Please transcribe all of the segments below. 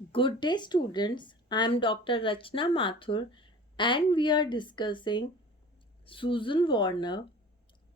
Good day, students. I am Dr. Rachna Mathur, and we are discussing Susan Warner.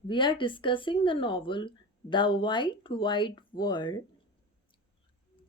We are discussing the novel The White White World.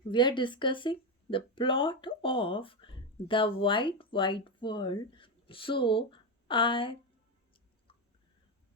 We are discussing the plot of The White White World. So, I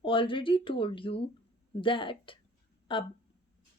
already told you that ab-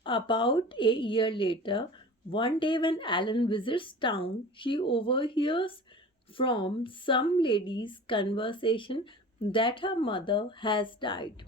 about a year later, one day when Alan visits town, she overhears from some lady's conversation that her mother has died.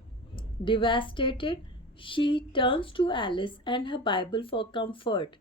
Devastated, she turns to Alice and her Bible for comfort.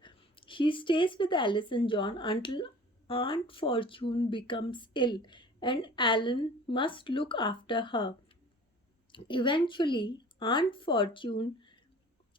She stays with Alice and John until Aunt Fortune becomes ill and Alan must look after her. Eventually, Aunt Fortune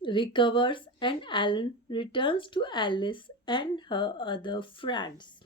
recovers and Alan returns to Alice and her other friends.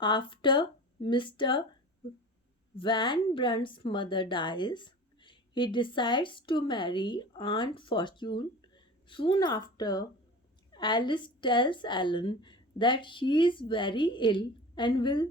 After Mr. Van Brunt's mother dies, he decides to marry Aunt Fortune. Soon after, Alice tells Alan that she is very ill and will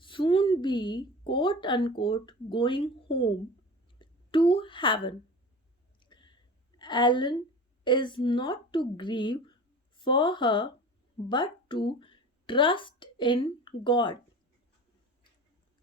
soon be quote unquote going home to heaven. Alan is not to grieve for her but to trust in God.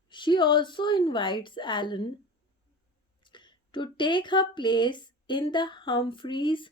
She also invites Alan to take her place in the Humphreys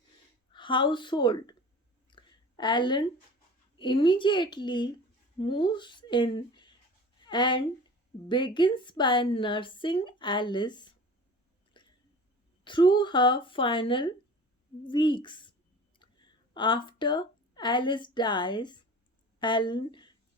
household. Alan immediately moves in and begins by nursing Alice through her final weeks. After Alice dies, Alan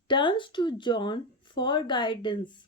turns to John for guidance.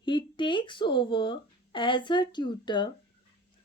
He takes over as her tutor,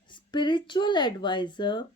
spiritual advisor,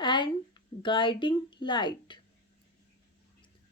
and guiding light.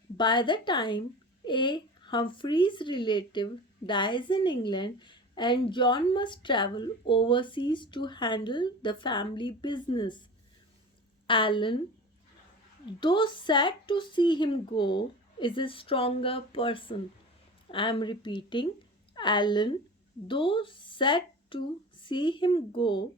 By the time a Humphreys relative dies in England and John must travel overseas to handle the family business, Alan, though sad to see him go, is a stronger person. I am repeating, Alan, though sad to see him go,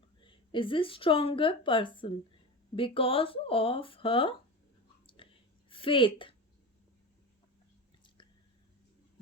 is a stronger person because of her faith.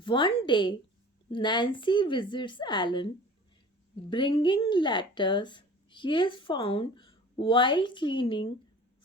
One day, Nancy visits Alan, bringing letters she has found while cleaning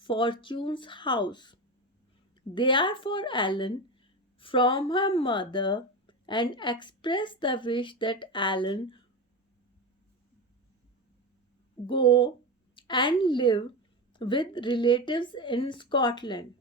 Fortune's house. They are for Alan from her mother and express the wish that Alan go and live with relatives in Scotland.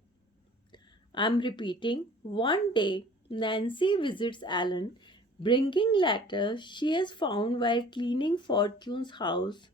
I'm repeating, one day Nancy visits Alan, bringing letters she has found while cleaning Fortune's house.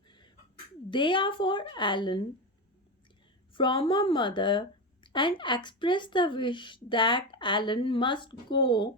They are for Alan from her mother and express the wish that Alan must go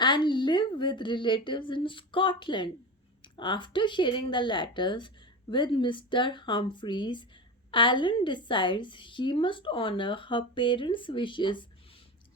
and live with relatives in Scotland. After sharing the letters with Mr. Humphreys, Alan decides she must honor her parents' wishes,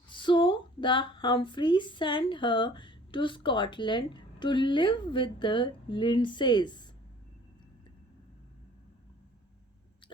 so the Humphreys send her to Scotland to live with the Lindsays,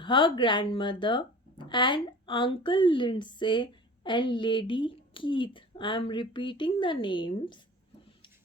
her grandmother, and Uncle Lindsay and Lady Keith. I am repeating the names.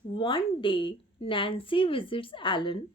One day, Nancy visits Alan,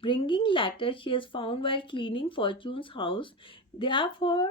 bringing letters she has found while cleaning Fortune's house. They are for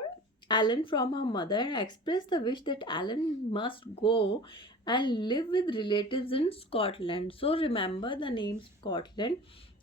Alan from her mother and express the wish that Alan must go and live with relatives in Scotland. So remember the name Scotland.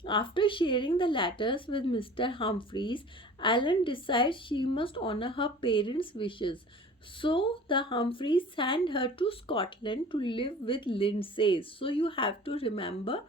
After sharing the letters with Mr. Humphreys, Alan decides she must honor her parents' wishes. So the Humphreys send her to Scotland to live with Lindsays. So you have to remember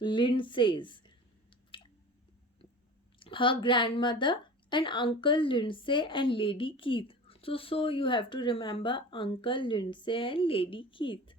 Lindsays, her grandmother, and Uncle Lindsay and Lady Keith. So you have to remember Uncle Lindsay and Lady Keith.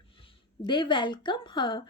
They welcome her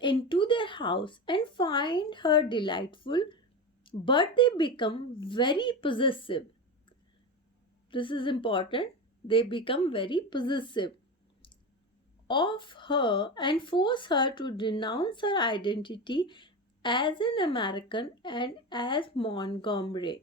into their house and find her delightful, but they become very possessive. This is important. They become very possessive. of her and force her to denounce her identity as an American and as Montgomery.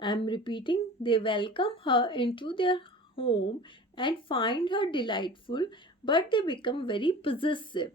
I'm repeating, they welcome her into their home and find her delightful, but they become very possessive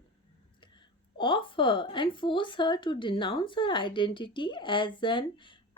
of her and force her to denounce her identity as an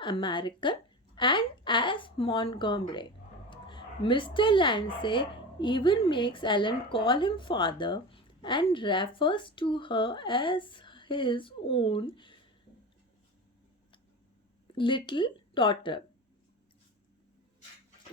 American and as Montgomery. Mr. Lindsay even makes Ellen call him father and refers to her as his own little daughter.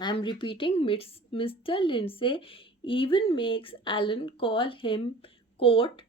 I'm repeating, Mr. Lindsay even makes Alan call him quote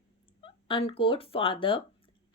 unquote father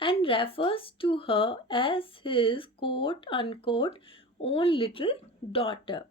and refers to her as his quote unquote own little daughter.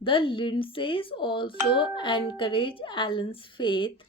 The Lindsays also encourage Alan's faith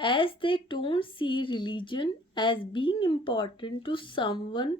as they don't see religion as being important to someone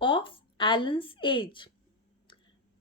of Alan's age.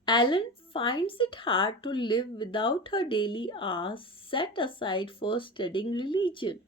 Alan finds it hard to live without her daily hours set aside for studying religion,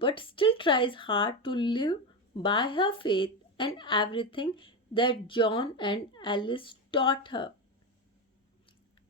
but still tries hard to live by her faith and everything that John and Alice taught her.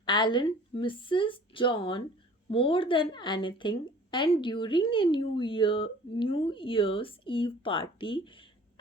Alan misses John more than anything, and during a New Year's Eve party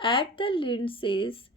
at the Lindsays,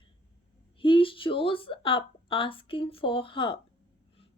he shows up asking for her.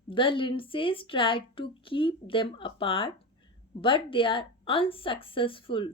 The Lindsays try to keep them apart, but they are unsuccessful.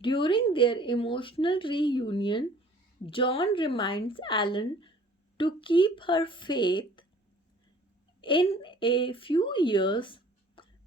During their emotional reunion, John reminds Alan to keep her faith. In a few years,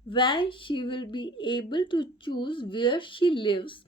when she will be able to choose where she lives,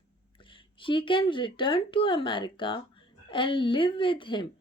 she can return to America and live with him.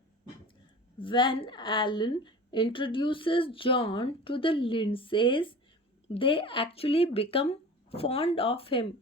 When Alan introduces John to the Lindsays, they actually become fond of him.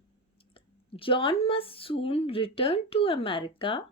John must soon return to America,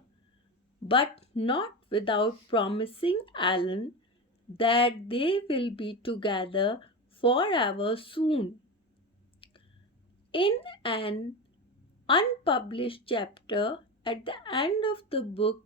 but not without promising Alan that they will be together forever soon. In an unpublished chapter at the end of the book,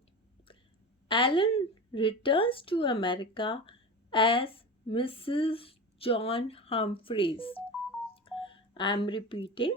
Alan returns to America as Mrs. John Humphreys. I am repeating.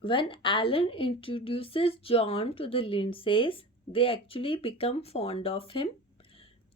When Alan introduces John to the Lindsays, they actually become fond of him.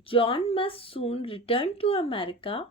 John must soon return to America,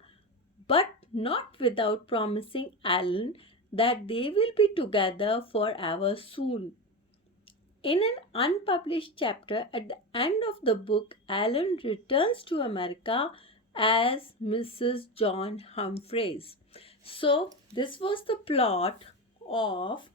but not without promising Alan that they will be together forever soon. In an unpublished chapter at the end of the book, Alan returns to America as Mrs. John Humphreys. So, this was the plot of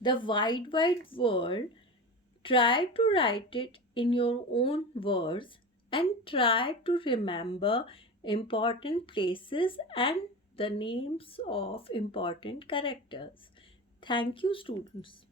The Wide World. Try to write it in your own words and try to remember important places and the names of important characters. Thank you, students.